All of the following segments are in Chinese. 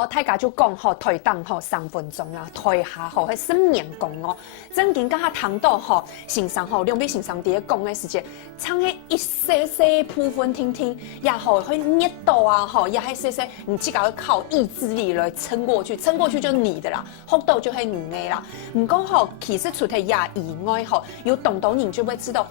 哦，大家就讲吼，推档吼3分钟啦，推下吼，迄算面功哦。真紧甲他谈到吼，欣赏吼，两边欣赏伫讲的时间，唱迄一些些部分听听，也吼会热度啊吼，也迄些些，你只搞靠意志力来撑过去，撑过去就你的啦，幅度就系你的啦。唔过吼，其实除了也以外吼，有动动人就会知道，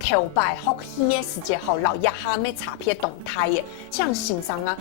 头摆福气的时间吼，老一下咩查片动态的，像欣赏啊。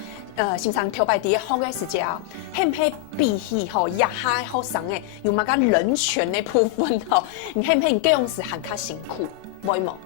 欣赏头摆底好的时间啊，很配比起吼亚哈好上诶，有嘛个人权的部分吼，你很配你各用时很较辛苦，会吗？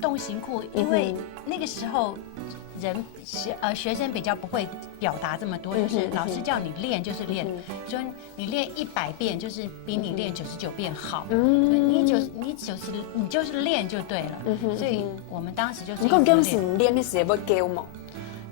动辛苦，因为那个时候学生比较不会表达这么多，就是老师叫你练就是练，说你练100遍就是比你练99遍好，你就是练就对了，所以我们当时就是。你讲各用时练的时间要教嘛？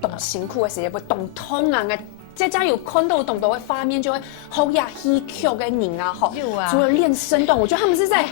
动辛苦的时间要动通啊！再加有看到动的画面，就会好呀戏曲的人啊，吼，除了练身段，我觉得他们是在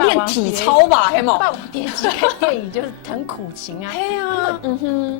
练体操吧，黑毛。霸王别姬看电影就是很苦情啊，对啊，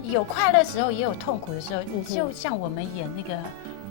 有快乐的时候，也有痛苦的时候，就像我们演那个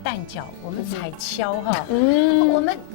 旦角，我们踩跷哈，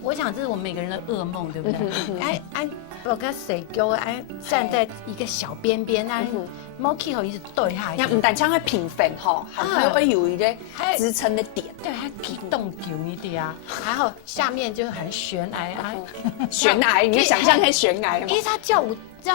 我想这是我们每个人的噩梦，对不对？我跟谁给我站在一个小边边啊。猫 K 吼一直对下去，唔但唱会平分吼，还会有一个支撑的点，对，还可以动久一点啊。然后下面就很悬崖啊，悬崖，你想象那悬崖吗？因为他叫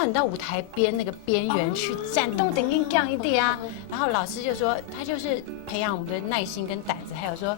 你到舞台边那个边缘去站，动顶硬降一点啊。然后老师就说，他就是培养我们的耐心跟胆子，还有说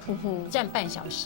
站半小时，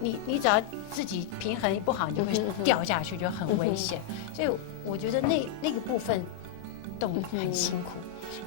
你只要自己平衡不好，你就会掉下去，就很危险。所以我觉得那个部分。动很辛苦，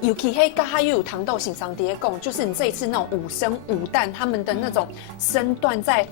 尤其迄刚还有糖豆欣赏碟讲，就是你这一次那种武生武旦他们的那种身段在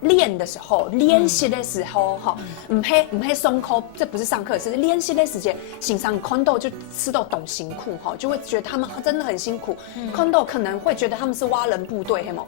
练的时候，练习的时候哈，唔黑松口，这不是上课，是练习的时间。欣赏看豆就吃到懂辛苦哈，就会觉得他们真的很辛苦。看豆可能会觉得他们是蛙人部队，黑吗？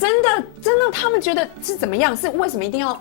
真的，他们觉得是怎么样？是为什么一定要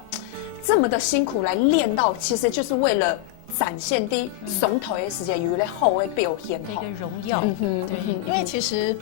这么的辛苦来练到？其实就是为了。展现的上台的时间有了好的表现，一个荣耀。对，因为其实，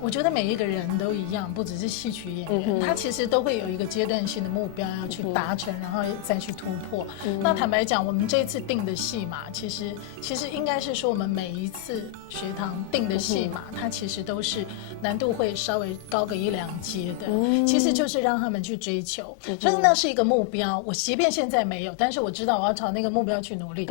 我觉得每一个人都一样，不只是戏曲演员，他其实都会有一个阶段性的目标要去达成，然后再去突破。那坦白讲，我们这一次定的戏码，其实应该是说，我们每一次学堂定的戏码，它其实都是难度会稍微高个1、2阶的。其实就是让他们去追求，所以那是一个目标。我即便现在没有，但是我知道我要朝那个目标去努力，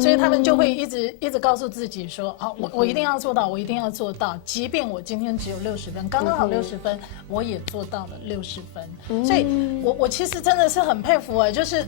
所以他们就会一直告诉自己说，我一定要做到，我一定要做到，即便我今天只有60分，刚刚好60分，我也做到了60分。所以我其实真的是很佩服就是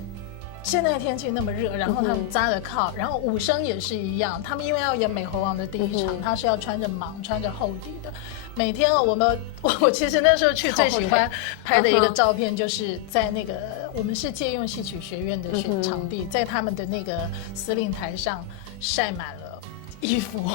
现在天气那么热，然后他们扎着靠，然后武生也是一样，他们因为要演美猴王的第一场，他是要穿着蟒、穿着厚底的。每天我其实那时候去最喜欢拍的一个照片，就是在那个我们是借用戏曲学院的场地，在他们的那个司令台上晒满了衣服，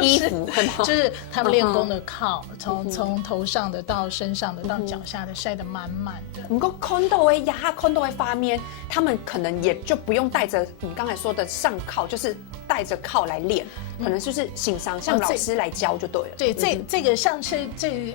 衣服就是他们练功的靠，从头上的到身上的到脚下的晒得满满的。不过看到的呀，看到的画面，他们可能也就不用带着你刚才说的上靠，就是带着靠来练，可能就是欣赏，像老师来教就对了。对，这个像是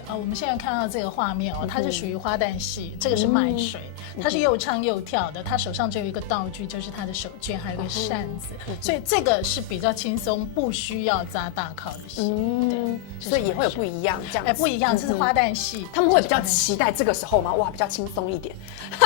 我们现在看到这个画面它是属于花旦戏，这个是卖水，它是又唱又跳的，他手上只有一个道具，就是他的手绢，还有一个扇子，所以这个是比较轻松，不需要扎大靠的戏。对，所以也会有不一样这样。不一样，这是花旦戏，他们会比较期待这个时候吗？哇，比较轻松一点。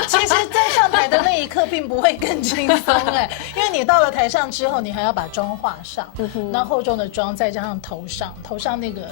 其实，在上台的那一刻，并不会更轻松因为你到了台上之后，你还要把妆化上，那厚重的妆再加上头上那个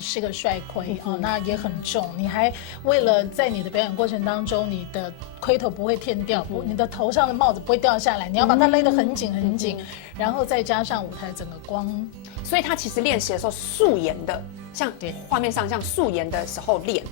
是个帅盔那也很重。你还为了在你的表演过程当中，你的盔头不会骗掉，你的头上的帽子不会掉下来，你要把它勒得很紧很紧，然后再加上舞台整个光，所以他其实练习的时候素颜的，像画面上像素颜的时候练。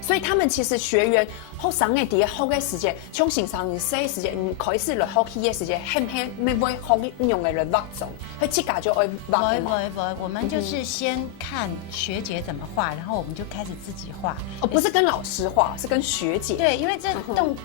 所以他们其实学员學生嘅啲學嘅時間，從先生你細時間，開始來學起嘅時間，係唔係咪會學用嘅來畫種？佢自家就愛畫不，我們就是先看學姐怎麼畫，然後我們就開始自己畫。哦，不是跟老師畫，是跟學姐。對，因為這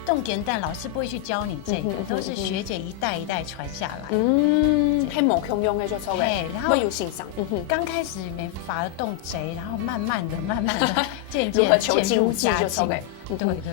凍簡蛋老師不會去教你這個，都是學姐一代一代傳下來。嗯，係冇共用嘅就錯嘅，然後有欣賞。剛開始美髮的凍賊，然後慢慢的漸如何求漸入精就錯嘅。對。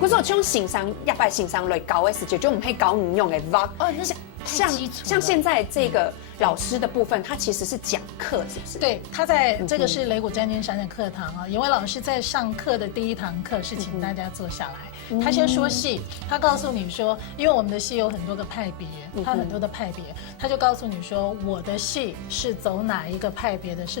嗰時候從欣賞一百欣賞來教嘅時間，就唔係教你用嘅畫。哦，那像現在這個老師的部分，他其實是講課，是不是？對，他在這個是擂鼓沾金閃閃課堂啊。尹薇老師在上課的第一堂課是請大家坐下來，他先說戲，他告訴你說，因為我們的戲有很多個派別，他很多的派別，他就告訴你說，我的戲是走哪一個派別的，是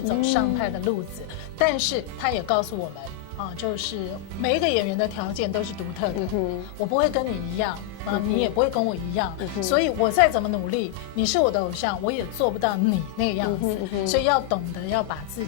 走上派的路子，但是他也告訴我們。啊，就是每一個演員的條件都是獨特的，我不會跟你一樣，你也不會跟我一樣，所以我再怎麼努力，你是我的偶像，我也做不到你那個樣子，所以要懂得要把自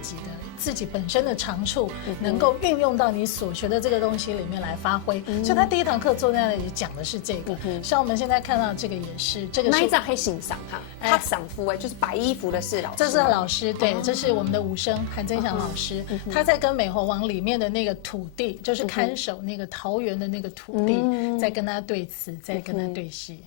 己本身的長處能夠運用到你所學的這個東西裡面來發揮。所以他第一堂課坐在那裡講的是這個，像我們現在看到這個也是，這個是那一張可以欣賞哈，他賞夫哎，就是白衣服的是老師，這是老師，對，這是我們的武生韓增祥老師，他在跟美猴王裡面的那個土地，就是看守那個桃園的那個土地，在跟他對詞，在跟他對戲。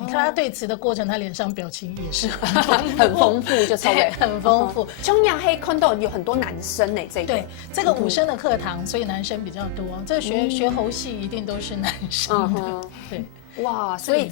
你看他對詞的過程，他臉上表情也是很豐富，就超嘅，很豐富。中央黑看到有很多男生呢，這個對，這個武生的課堂，所以男生比較多。這學猴戲一定都是男生的，對。哇，所以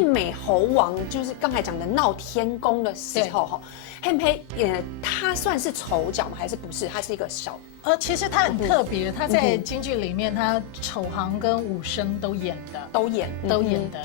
美猴王就是剛才講的鬧天宮的時候哈，黑唔黑？他算是丑角嗎？還是不是？他是一個小。其實他很特別，他在京劇裡面，他丑行跟武生都演的，都演的，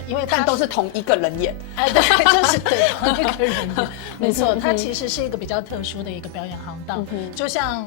因為他都是同一個人演，哎，對，就是對同一個人演，沒錯，他其實是一個比較特殊的一個表演行當，就像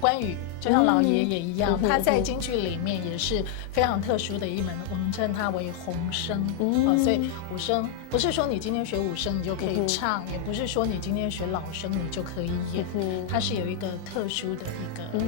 關羽，就像老爺也一樣，他在京劇裡面也是非常特殊的一門，我們稱他為紅生，所以武生不是說你今天學武生你就可以唱，也不是說你今天學老生你就可以演，它是有一個特殊的一個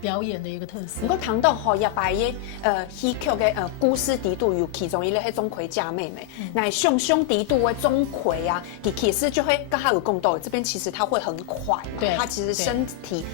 表演的一個特色。不過談到好一擺嘅戲劇嘅姑師弟度有其中一個係鍾馗假妹妹，那兄弟度嘅鍾馗啊，其實就會跟他有共鬥，這邊其實他會很快嘛，他其實身體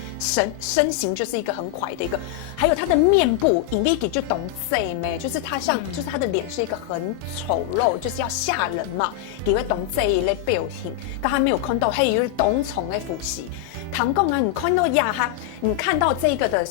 身形就是一個很快的一個，還有他的面部，因為就懂這妹，就是他像就是他的臉是一個很醜陋，就是要嚇人嘛，你會懂這一類表情，跟他沒有看到，還有懂蟲嘅伏羲。唐貢啊，你看到呀哈，你看到這個的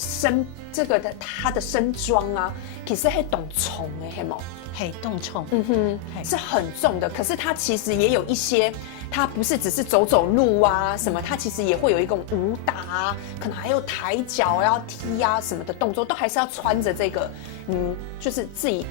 他的身裝啊，其實係懂蟲誒，係冇？係動蟲，是很重的。可是他其實也有一些，他不是只是走路啊什麼，他其實也會有一種武打啊，可能還有抬腳要踢啊什麼的動作，都還是要穿着這個，就是自己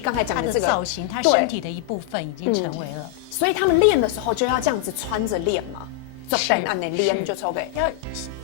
剛才講的這個造型，他身體的一部分已經成為了。所以他們練的時候就要這樣子穿着練嘛。就等按你練就錯嘅，要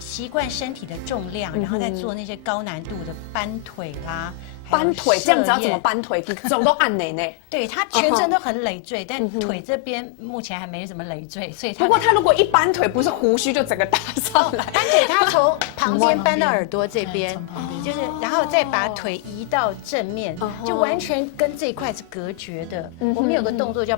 習慣身體的重量，然後再做那些高難度的搬腿啦。搬腿這樣子要怎麼搬腿？走都按你呢？對，他全身都很累贅，但腿這邊目前還沒什麼累贅，所以他。不過他如果一搬腿，不是鬍鬚就整個搭上來。搬腿他從旁邊搬到耳朵這邊，就是然後再把腿移到正面，就完全跟這一塊是隔絕的。我們有個動作叫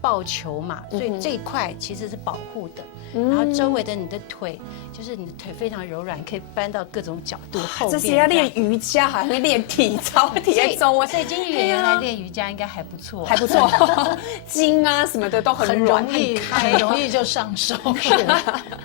抱球嘛，所以這一塊其實是保護的。然後周圍的你的腿，就是你的腿非常柔軟，可以搬到各種角度後邊。這是要練瑜伽還是練體操？所以京劇演員來練瑜伽應該還不錯，還不錯。筋啊什麼的都很軟，很容易就上手。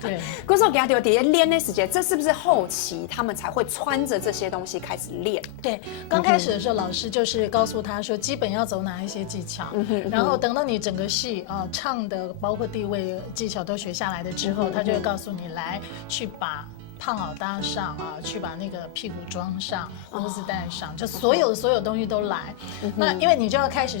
對。可是我給他底下練的時間，這是不是後期他們才會穿着這些東西開始練？對，剛開始的時候，老師就是告訴他說，基本要走哪一些技巧，然後等到你整個戲唱的包括地位技巧都學下來的之後，他就會告訴你來去把胖袄搭上啊，去把那個屁股裝上，鬍子戴上，就所有東西都來。那因為你就要開始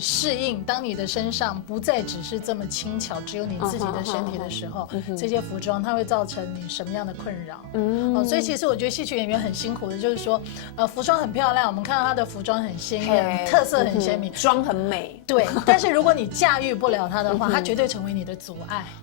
適應，當你的身上不再只是這麼輕巧，只有你自己的身體的時候，這些服裝它會造成你什麼樣的困擾？所以其實我覺得戲曲演員很辛苦的，就是說，服裝很漂亮，我們看到她的服裝很鮮豔，特色很鮮明，妝很美。對，但是如果你駕馭不了它的話，它絕對成為你的阻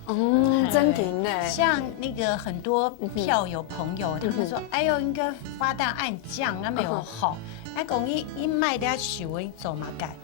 礙。真的呢。像那個很多票友朋朋友，他们说，哎呦，应该花旦暗酱啊没有好，哎，讲一卖的许为走马改，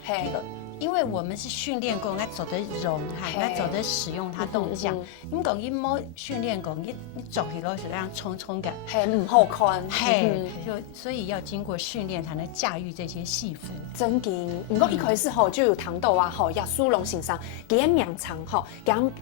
因为我们是训练过，我走的融哈，我走的使用它动酱。你讲一摸训练过，你走起来是这样冲感，嘿，唔好看，嘿，所以要经过训练才能驾驭这些戏服。真嘅，不过一开始就有谈到啊，亚苏龙先生佢嘅名称佢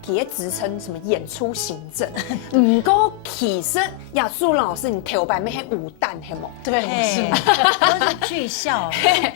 嘅职称什么演出行政。不过其实亚苏龙老师你头摆咩系武旦系冇？对，我都是剧校，嘿，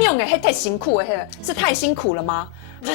用嘅太辛苦嘅，是太辛苦了吗？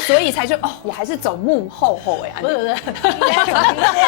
所以才就我还是走幕后哎。不是，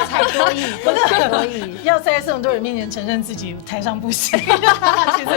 才多艺，不是多艺，要在这么多人面前承认自己台上不行，其实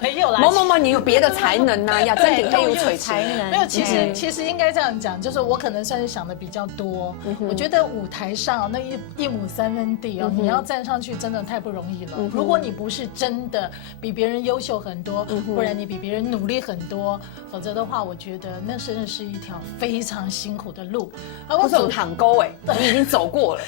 没有啦。某，你有别的才能呐，呀，真顶黑有垂才能。没有，其实应该这样讲，就是我可能算是想的比较多。我觉得舞台上那一亩三分地你要站上去真的太不容易了。如果你不是真的比别人优秀很多，不然你比别人努力很多，否则的话，我觉得那真的是一条非常辛苦的路。我走坦沟你已经走过了，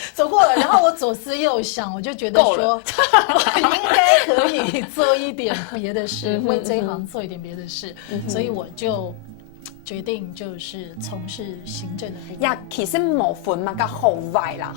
然后我左思右想，我就觉得说，我应该可以做一点别的事，为这一行做一点别的事，所以我就决定就是从事行政的部分。呀，其实冇分嘛，甲后外啦，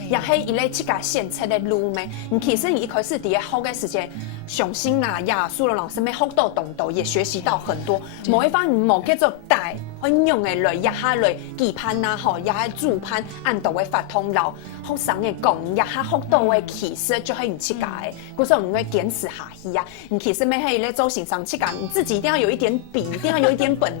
也系伊咧这个现出的路咩？其实你一开始伫好嘅时间，上心啦呀，苏龙老师咩好多动作也学习到很多。某一方冇叫做带，会用嘅类呀下类技攀呐，呀下助攀按度嘅发通流，好生嘅讲呀下好多嘅其实就系你自家嘅，嗰时候你会坚持下去啊。你其实咩系咧做行上自家，你自己一定要有一点笔，一定要有一点本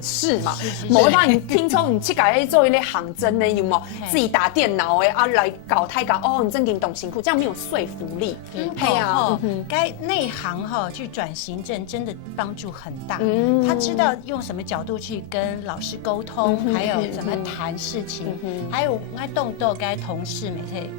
事嘛。冇办法，你听说你去改做一类行真的有冇？自己打电脑来搞太搞你真给懂辛苦，这样没有说服力。对啊，该内行去转行政真的帮助很大。他知道用什么角度去跟老师沟通，还有怎么谈事情，还有该动动该同事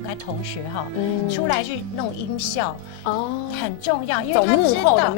该同学出来去弄音效很重要，因为他知道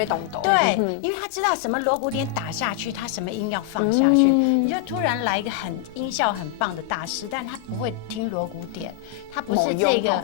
对，因为他知道什么锣鼓点打下去，他什么音要放下去。你就突然来一个音效很棒的大师，但他不会听锣鼓点，他不是这个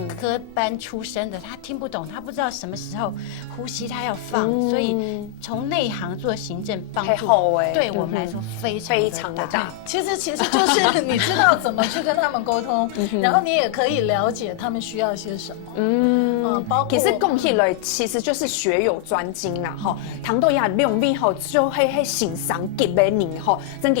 科班出身的，他听不懂，他不知道什么时候呼吸他要放，所以从内行做行政帮助对我们来说非常的大。其实就是你知道怎么去跟他们沟通，然后你也可以了解他们需要些什么。包括其实讲起来，其实就是学有专精啦唐豆呀两边就系欣赏级的人真嘅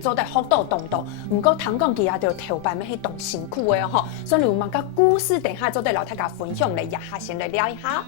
做得好多动作，唔过唐讲佢也就头摆咩去动辛苦的所以有乜个故事等下做对老大家分享嚟，一下先嚟聊一下。